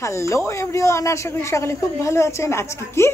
Hello everyone, আশা করি সকালে খুব ভালো আছেন। আজকে কি?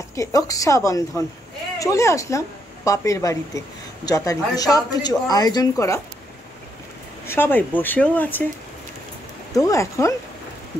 আজকে রক্ষাবন্ধন। চলে আসলাম বাপের বাড়িতে, যথারীতি সব কিছু আয়োজন করা, সবাই বসেও আছে। তো এখন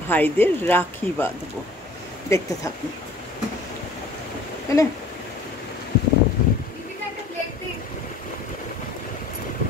ভাইদের রাখি বাঁধবো, দেখতে থাকুন।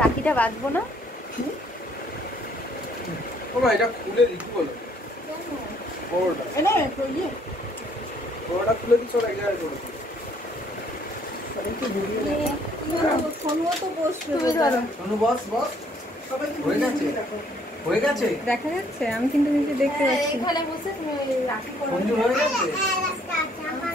রাখিটা বাঁধবো না? এটা খুলে দিই, বলো খুলে দিচ্ছ এক জায়গায় করে হয়ে গেছে, দেখা যাচ্ছে? আমি কিন্তু নিজে দেখতে পাচ্ছি।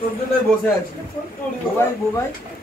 তোর জন্যই বসে আছি।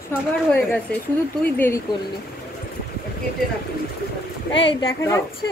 সবার হয়ে গেছে, শুধু তুই দেরি করলি। এই দেখা যাচ্ছে,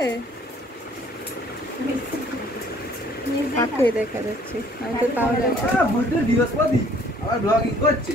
পাখি দেখা যাচ্ছে। আমি তো তাও যাচ্ছি। আমার ব্লগিং করছে।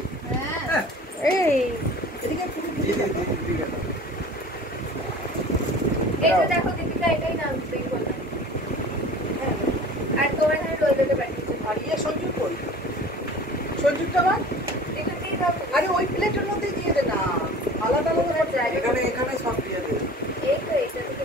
এই দেখো দীপিকা, এটাই নাম বললাম। আর তোমার এখানে রোজ পাঠিয়েছে। আর ইয়ে সঞ্জু কই? সঞ্জুটা না? আরে ওই প্লেটের মধ্যে দিয়ে দে না, আলাদা আলাদা। এখানে সব দিয়ে দে।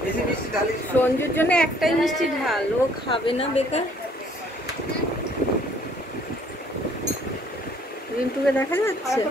বেশি মিষ্টি ঢালিস না। সঞ্জুর জন্য একটাই মিষ্টি ঢাল, ও খাবে না বেকার। রিন্টুকে দেখা যাচ্ছে?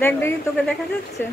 দেখ দেখি, তোকে দেখা যাচ্ছে?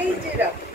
এই যে রাখি,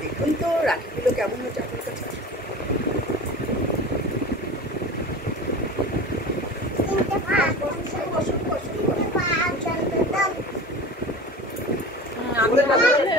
দেখুন তো রাখিগুলো কেমন হচ্ছে আপনার কাছে।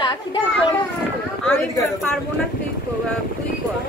রাখিটা আমি পারবো না, তুই কর।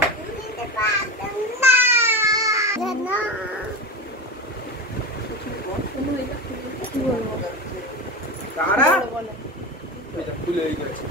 খুলে গেছে।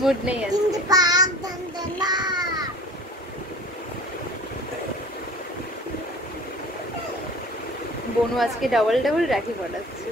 মুড নেই আছে। বনু আজকে ডাবল রাখি পড়াচ্ছে।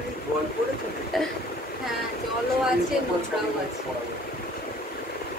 হ্যাঁ, জলও আছে, নোংরাও আছে।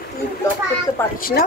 তুই ব্লগ করতে পারিস না?